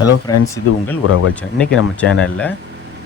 Hello friends, இது உங்கள் உறவுகள் சேனல். இன்றைக்கி நம்ம சேனலில்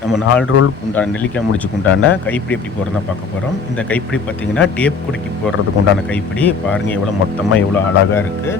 நம்ம 4 ரோலுக்கு உண்டான நெல்லிக்காய் முடிச்சுக்கு உண்டான கைப்பிடி எப்படி போடுறதுனா பார்க்க போகிறோம். இந்த கைப்பிடி பார்த்திங்கன்னா டேப் குடைக்கு போடுறதுக்கு உண்டான கைப்பிடி. பாருங்கள் எவ்வளோ மொத்தமாக எவ்வளோ அழகாக இருக்குது.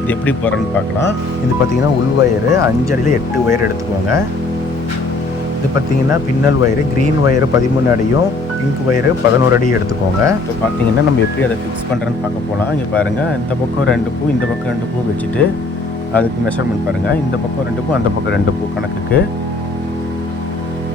இது எப்படி போடுறதுன்னு பார்க்கலாம். இது பார்த்திங்கன்னா உள் வயரு 5 அடியில் 8 ஒயர் எடுத்துக்கோங்க. இது பார்த்திங்கன்னா பின்னல் வயரு க்ரீன் வயரு 13 அடியும் பிங்க் வயரு 11 அடியும் எடுத்துக்கோங்க. இப்போ பார்த்திங்கன்னா நம்ம எப்படி அதை ஃபிக்ஸ் பண்ணுறேன்னு பார்க்க போகலாம். இங்கே பாருங்கள், இந்த பக்கம் 2 பூ, இந்த பக்கம் 2 பூ வச்சுட்டு அதுக்கு மெஷர்மெண்ட் பாருங்கள். இந்த பக்கம் 2 பூ, அந்த பக்கம் 2 பூ கணக்குக்கு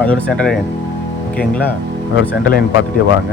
அதோட சென்டர் லைன். ஓகேங்களா? அதோட சென்டர் லைன் பார்த்துட்டே வாங்க.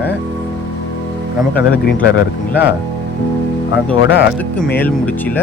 நமக்கு அதில் க்ரீன் கலராக இருக்குங்களா, அதோட அதுக்கு மேல் முடிச்சில்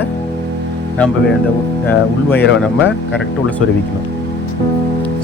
நம்ம அந்த உள்வயரை நம்ம கரெக்டாக உள்ள சொருவிக்கணும்.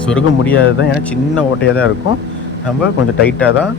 சொருக முடியாது தான், ஏன்னா சின்ன ஓட்டையாக தான் இருக்கும். நம்ம கொஞ்சம் டைட்டாக தான்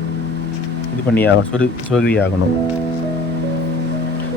இது பண்ணி ஆகணும், சொருவி ஆகணும்.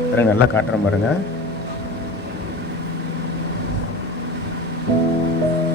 பாருங்க, நல்லா காட்டுற பாருங்க.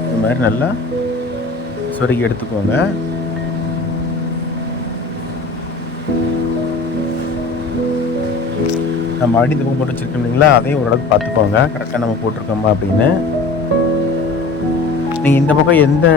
இந்த மாதிரி நல்லா சொருகி எடுத்துக்கோங்க. நம்ம அடி இந்த போட்டு வச்சுருக்கோம் இல்லைங்களா, அதையும் ஓரளவுக்கு பார்த்துக்கோங்க கரெக்டாக நம்ம போட்டிருக்கோமா அப்படின்னு. நீங்கள் இந்த பக்கம் எந்த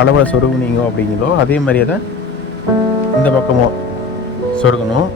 அளவில் சொருகுனீங்க அப்படிங்களோ அதே மாதிரியே தான் இந்த பக்கமும் சொருகணும்.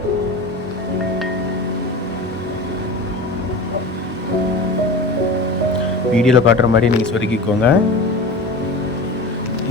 வீடியோவில் காட்டுற மாதிரி நீங்கள் சொருக்கிக்கோங்க.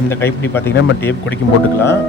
இந்த கைப்பிடி பார்த்தீங்கன்னா நம்ம டேப் குடைக்கும் போட்டுக்கலாம்.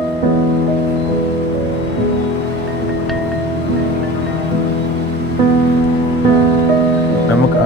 நமக்கு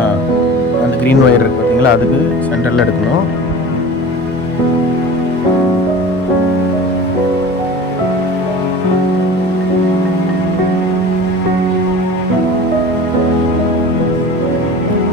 அந்த க்ரீன் ஒயர் இருக்குது பார்த்தீங்களா, அதுக்கு சென்டரில் எடுக்கணும்.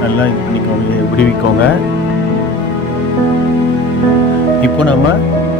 நல்லா இது பண்ணிக்கோங்க, விடுவிக்கோங்க. இப்போ நம்ம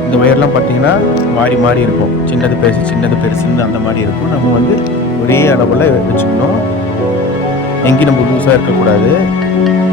இந்த ஒயர்லாம் பார்த்தீங்கன்னா மாறி மாறி இருக்கும். சின்னது பெருசு சின்னது பெருசுன்னு அந்த மாதிரி இருக்கும். நம்ம வந்து ஒரே அளவில் வச்சுக்கணும். எங்கேயும் நம்ம லூஸாக இருக்கக்கூடாது.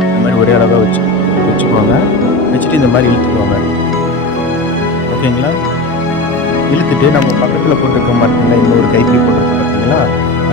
இந்த மாதிரி ஒரே அளவாக வச்சுக்கோங்க. வச்சுட்டு இந்த மாதிரி இழுத்துக்கோங்க. ஓகேங்களா? இழுத்துட்டு நம்ம பக்கத்தில் போட்டிருக்க பார்த்தீங்கன்னா இன்னொரு கைப்பிடி போட்டிருக்கோம் பார்த்தீங்களா,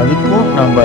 அதுக்கும் நம்ம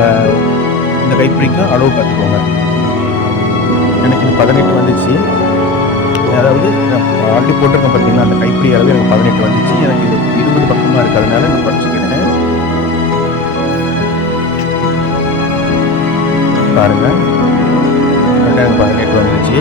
இந்த கைப்பிடிக்கும் அளவு பார்த்துக்கோங்க. எனக்கு இது 18 வந்துச்சு. அதாவது ஆல்ரெடி போட்டிருக்கேன் பார்த்தீங்கன்னா, அந்த கைப்பிடி அளவு எனக்கு 18 வந்துச்சு. எனக்கு இது 20 பக்கமாக இருக்குது, அதனால நான் படிச்சுக்கிட்டேன். பாருங்கள், எனக்கு 18 வந்துச்சு.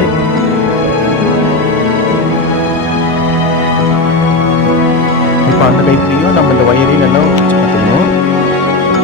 இப்போ அந்த கைப்பிடியும் நம்ம இந்த வயரையும் நல்லா வச்சு பார்த்துக்கணும்.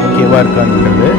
ஓகேவா இருக்கான்றது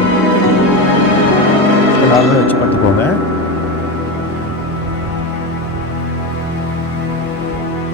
நார்மலாக வச்சு பார்த்துக்கோங்க.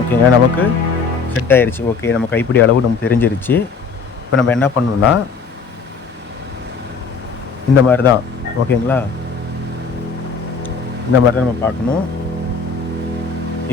ஓகேங்க, நமக்கு செட் ஆயிடுச்சு. ஓகே, நம்ம கைப்பிடி அளவு நமக்கு தெரிஞ்சிருச்சு. இப்போ நம்ம என்ன பண்ணணும்னா இந்த மாதிரி தான். ஓகேங்களா? இந்த மாதிரி தான் நம்ம பார்க்கணும்.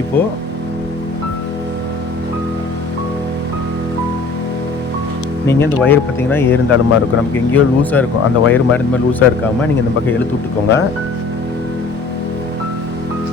இப்போது நீங்கள் இந்த ஒயர் பார்த்தீங்கன்னா ஏறுந்தாலுமா இருக்கும். நமக்கு எங்கேயோ லூஸாக இருக்கும். அந்த ஒயர் மாதிரி இந்த மாதிரி லூஸாக இருக்காமல் நீங்கள் இந்த பக்கம் எடுத்து விட்டுக்கோங்க.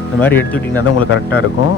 இந்த மாதிரி எடுத்து விட்டிங்கன்னா தான் உங்களுக்கு கரெக்டாக இருக்கும்.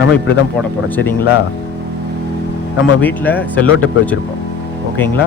நம்ம இப்படி தான் போட போகிறோம். சரிங்களா? நம்ம வீட்டில் செல்லோ டேப் வச்சுருப்போம். ஓகேங்களா?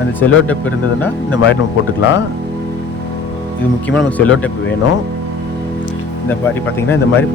அந்த செல்லோ டேப் இருந்ததுன்னா இந்த மாதிரி நம்ம போட்டுக்கலாம். இது முக்கியமாக நமக்கு செல்லோ டேப் வேணும். இந்த மாதிரி பார்த்திங்கன்னா இந்த மாதிரி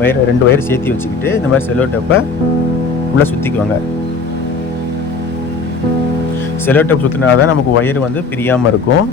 ஒயர் 2 ஒயர் சேர்த்து வச்சுக்கிட்டு இந்த மாதிரி செல்லோ டேப்பை உள்ளே சுற்றிக்குவாங்க. செல்லோ டேப் சுற்றினா தான் நமக்கு ஒயர் வந்து பிரியாமல் இருக்கும்.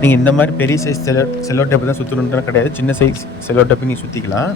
நீங்கள் இந்த மாதிரி பெரிய சைஸ் செல்லோ டேப் தான் சுற்றணுன்றது கிடையாது. சின்ன சைஸ் செல்லோ டேப்பு நீங்கள் சுற்றிக்கலாம்.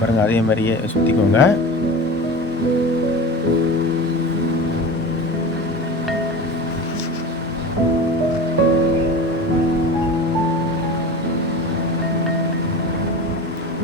பாருங்கள், அதே மாதிரியே சுற்றிக்கோங்க.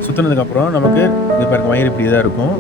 சுற்றினதுக்கப்புறம் நமக்கு இது பாருங்கள், வயர் இப்படி தான் இருக்கும்.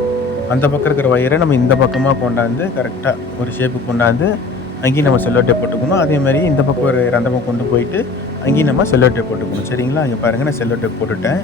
அந்த பக்கம் இருக்கிற வயரை நம்ம இந்த பக்கமாக கொண்டாந்து கரெக்டாக ஒரு ஷேப்பு கொண்டாந்து அங்கேயும் நம்ம செல்லோ டேப் போட்டுக்கணும். அதே மாதிரி இந்த பக்கம் ஒரு ரந்தமாக கொண்டு போயிட்டு அங்கேயும் நம்ம செல்லோ டேப் போட்டுக்கணும். சரிங்களா? இங்கே பாருங்கள், நான் செல்லோ டேப் போட்டுட்டேன்.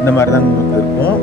இந்த மாதிரி தான் நமக்கு இருக்கும்.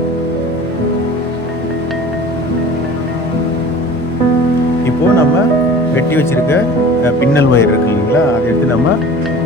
இப்போது நம்ம வெட்டி வச்சுருக்க பின்னல் ஒயர் இருக்கு இல்லைங்களா, அதை எடுத்து நம்ம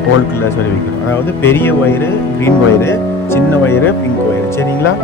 ஹோல்குள்ளே சொல்லி வைக்கணும். அதாவது பெரிய ஒயரு க்ரீன் ஒயரு, சின்ன ஒயரு பிங்க் ஒயரு. சரிங்களா?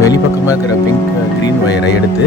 வெளிப்பக்கமாக இருக்கிற பிங்க் க்ரீன் ஒயரை எடுத்து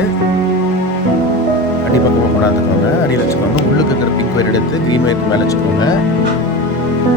அடிப்பக்கமாக கொண்டாந்துக்கோங்க. அடியில் வச்சுக்கோங்க. உள்ளுக்கு இருக்கிற பிங்க் ஒயர் எடுத்து க்ரீன் ஒயருக்கு மேலே வச்சுக்கோங்க.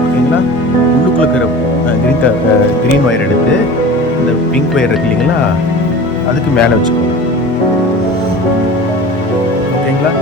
ஓகேங்களா? உள்ளுக்குள்ள இருக்கிற க்ரீன் ஒயர் எடுத்து இந்த பிங்க் ஒயர் இருக்கு இல்லைங்களா, அதுக்கு மேலே வச்சுக்கோங்க. ஓகேங்களா?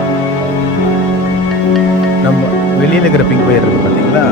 நம்ம வெளியில் இருக்கிற பிங்க் ஒயர் இருக்குது பார்த்தீங்களா,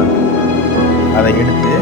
அதை எடுத்து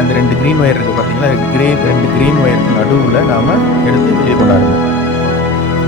அந்த 2 க்ரீன் ஒயர் இருக்குது பார்த்தீங்களா, 2 க்ரீன் ஒயருக்கு நடுவில் நாம் எடுத்து வெளியே கொண்டாடணும்.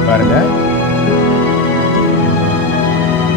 பாருங்கள்,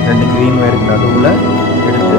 2 க்ரீன் ஒயருக்கு நடுவில் எடுத்து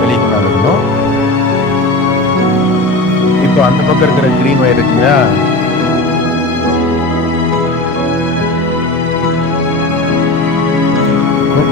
வெளியே கொண்டாடணும். இப்போ அந்த பக்கம் இருக்கிற க்ரீன் ஒயர் இருக்குங்களா,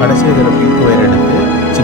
கடைசி இருக்கிற பிங்க் ஒயர் எடுத்து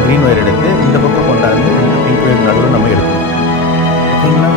க்ரீன் ஒயர் எடுத்து இந்த பக்கம் கொண்டாந்து 2 பிங்க் ஒயர் நடுவில் நம்ம எடுக்கணும். ஓகேங்களா?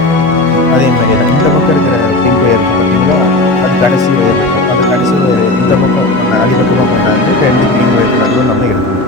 அதே மாதிரி தான் இந்த பக்கம் இருக்கிற பிங்க் ஒயர் இருக்குது பார்த்தீங்களா, அது கடைசி ஒயர் இருக்கும். அந்த கடைசி ஒயர் இந்த பக்கம் அடிப்பக்கமாக கொண்டாந்து 2 க்ரீன் ஒயருக்கு நடுவில் நம்ம எடுக்கணும்.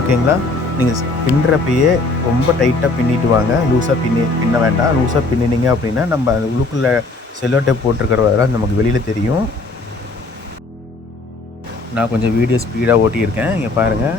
ஓகேங்களா? நீங்கள் பின்னுறப்பயே ரொம்ப டைட்டாக பின்னிட்டு வாங்க. லூஸாக பின்ன வேண்டாம். லூஸாக பின்னினீங்க அப்படின்னா நம்ம அந்த உள்ளுக்குள்ளே செல்லோ டேப் போட்டிருக்கிறதெல்லாம் நமக்கு வெளியில் தெரியும். நான் கொஞ்சம் வீடியோ ஸ்பீடாக ஓட்டியிருக்கேன். இங்கே பாருங்கள்,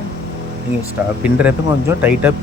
நீங்கள் பின்னுறப்ப கொஞ்சம் டைட்டாக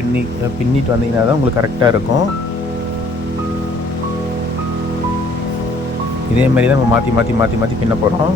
பின்னிட்டு வந்தீங்கன்னா தான் உங்களுக்கு கரெக்டாக இருக்கும். இதே மாதிரி தான் நம்ம மாற்றி பின்ன போகிறோம்.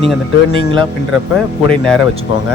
நீங்கள் அந்த டேர்னிங்லாம் பின்னுறப்ப கூட நேராக வச்சுக்கோங்க.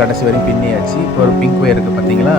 கடைசி வரையும் பின்னியாச்சு. இப்போ ஒரு பிங்க் ஒயர் இருக்குது பார்த்தீங்களா,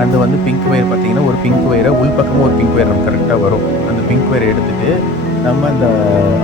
அந்த வந்து பிங்க் ஒயர் பார்த்தீங்கன்னா ஒரு பிங்க் ஒயரை உள்பக்கமும் ஒரு பிங்க் ஒயர் நமக்கு கரெக்டாக வரும். அந்த பிங்க் ஒயரை எடுத்துகிட்டு நம்ம அந்த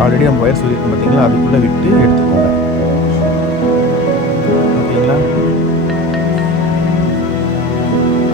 ஆல்ரெடி நம்ம ஒயர் சொல்லியிருக்கோம் பார்த்தீங்களா, அதுக்குள்ளே விட்டு எடுத்துக்கோங்க. ஓகேங்களா?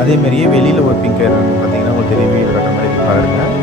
அதேமாரியே வெளியில் ஒரு பிங்க் ஒயர் இருக்கும் பார்த்தீங்கன்னா, உங்களுக்கு தெரியும், வீடு கட்டுற மாதிரி பாருங்கள்.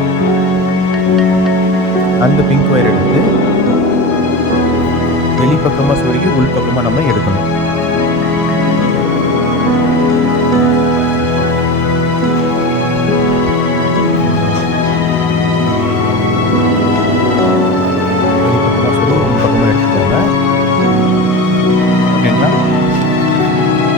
அந்த பிங்க் ஒயர் எடுத்து வெளிப்பக்கமாக சொருகி உள்பக்கமாக நம்ம எடுக்கணும்.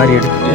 மாதிரி எடுத்துட்டு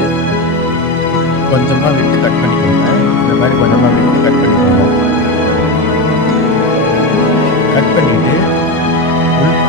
கொஞ்சமாக விட்டு கட் பண்ணிக்கோங்க. இந்த மாதிரி கொஞ்சமாக விட்டு கட் பண்ணிக்கோங்க. கட் பண்ணிவிட்டு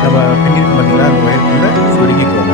நம்ம பின்னிருக்கு பார்த்தீங்கன்னா அந்த ஒயருக்குள்ளே சொருகிக்கோங்க.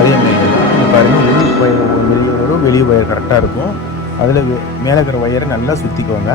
அதே மாதிரி தான் பாருங்கள், உள் ஒயர் வெளியே வரும், வெளியே ஒயர் கரெக்டாக இருக்கும். அதில் மேலே இருக்கிற ஒயரை நல்லா சுற்றிக்கோங்க.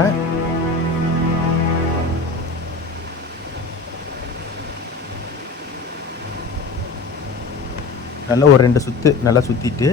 நல்லா ஒரு 2 சுற்று நல்லா சுற்றிட்டு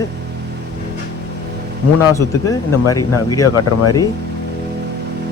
3ஆவது சுற்றுக்கு இந்த மாதிரி நான் வீடியோ காட்டுற மாதிரி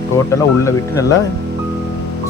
டோட்டலாக உள்ளே விட்டு நல்லா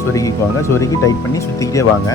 சொருகிக்குவாங்க. சொருகி டைட் பண்ணி சுற்றிக்கிட்டே வாங்க.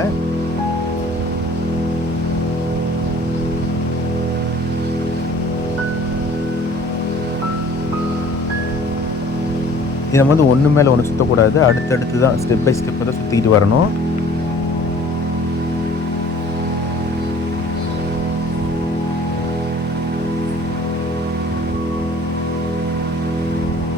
இதை வந்து ஒன்று மேலே ஒன்று சுற்றக்கூடாது. அடுத்தடுத்து தான் ஸ்டெப் பை ஸ்டெப் தான் சுற்றிக்கிட்டு வரணும்.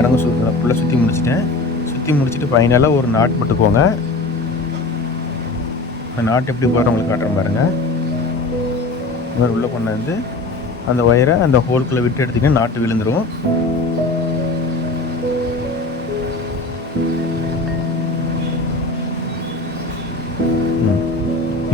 பாருங்க ஃபுல்லாக சுற்றி முடிச்சிட்டேன். சுற்றி முடிச்சுட்டு ஃபைனலாக ஒரு நாட் போட்டுக்கோங்க. அந்த நாட் எப்படி போடுற உங்களுக்கு காட்டுறேன் பாருங்கள். இந்த மாதிரி உள்ளே கொண்டு வந்து அந்த ஒயரை அந்த ஹோல்குள்ளே விட்டு எடுத்திங்கன்னா நாட்டு விழுந்துடும்.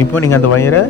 இப்போ நீங்கள் அந்த ஒயரை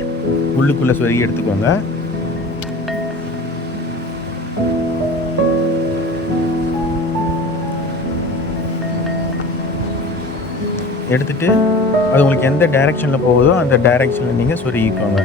உள்ளுக்குள்ளே சொருகி எடுத்துக்கோங்க. எடுத்துட்டு அது உங்களுக்கு எந்த டைரெக்ஷனில் போகுதோ அந்த டைரெக்ஷனில் நீங்கள் சொருகிக்கோங்க.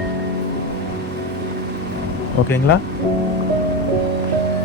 ஓகேங்களா?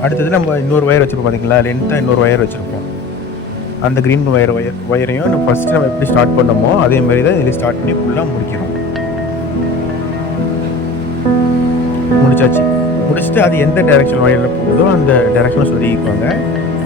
அடுத்தது நம்ம இன்னொரு ஒயர் வச்சுருப்போம் பார்த்தீங்களா, லென்த்தாக இன்னொரு ஒயர் வச்சுருப்போம். அந்த க்ரீன் ஒயரையும் நம்ம ஃபஸ்ட்டு நம்ம எப்படி ஸ்டார்ட் பண்ணோமோ அதே மாதிரி தான் இதில் ஸ்டார்ட் பண்ணி ஃபுல்லாக முடிக்கணும். முடிச்சாச்சு. முடிச்சுட்டு அது எந்த டைரெக்ஷன் ஒயரில் போகுதோ அந்த டைரெக்ஷனில் சொருகிக்குவாங்க.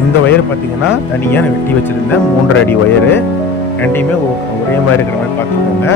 இந்த ஒயர் பார்த்தீங்கன்னா தனியாக நான் வெட்டி வச்சுருந்தேன் 3.5 அடி ஒயரு. ரெண்டையுமே ஒரே மாதிரி இருக்கிற மாதிரி பார்த்துக்கோங்க.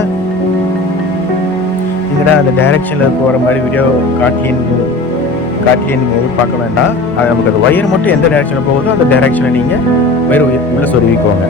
இங்கடா அந்த டைரெக்ஷனில் போகிற மாதிரி வீடியோ காட்டிலேன்னு நீங்கள் எதுவும் பார்க்க வேண்டாம். அது நமக்கு அந்த ஒயர் மட்டும் எந்த டைரெக்ஷனில் போகுதோ அந்த டைரெக்ஷனில் நீங்கள் ஒயர் உள்ளே சொருவிக்குவாங்க.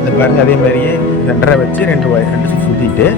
இந்த பாருங்கள் அதே மாதிரியே சென்டரை வச்சு 2 சுற்றிட்டு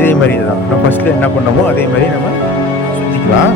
இதே மாதிரி தான் நம்ம ஃபஸ்ட்டில் என்ன பண்ணோமோ அதே மாதிரி நம்ம சுற்றிக்கலாம்.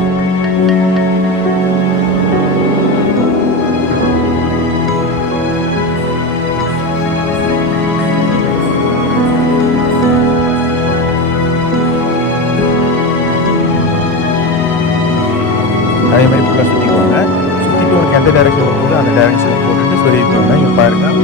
அதே மாதிரி ஃபுல்லாக சுற்றிக்குவாங்க. சுற்றிட்டு உங்களுக்கு எந்த டைரெக்ஷனில் போகுதோ அந்த டைரெக்ஷனில் போட்டுட்டு சொல்லியிருக்காங்க. இங்கே பாருங்கள்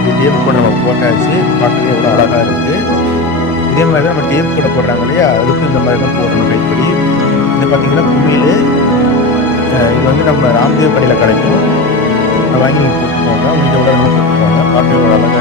இது டேப் கூட நம்ம போட்டாச்சு. பார்க்கவே எவ்வளோ அழகாக இருக்குது. இதே மாதிரி தான் நம்ம டேப் கூட போடுறாங்க இல்லையா, அதுக்கும் இந்த மாதிரி தான் போடணும் கைப்படி. இது பார்த்திங்கன்னா குமிழ். இது வந்து நம்ம ராம்தேவ் கடையில் கிடைக்கும். வாங்கி போட்டுக்கோங்க. முடிஞ்ச எவ்வளோ போட்டுக்கோங்க. பார்க்கவே எவ்வளோ அழகாக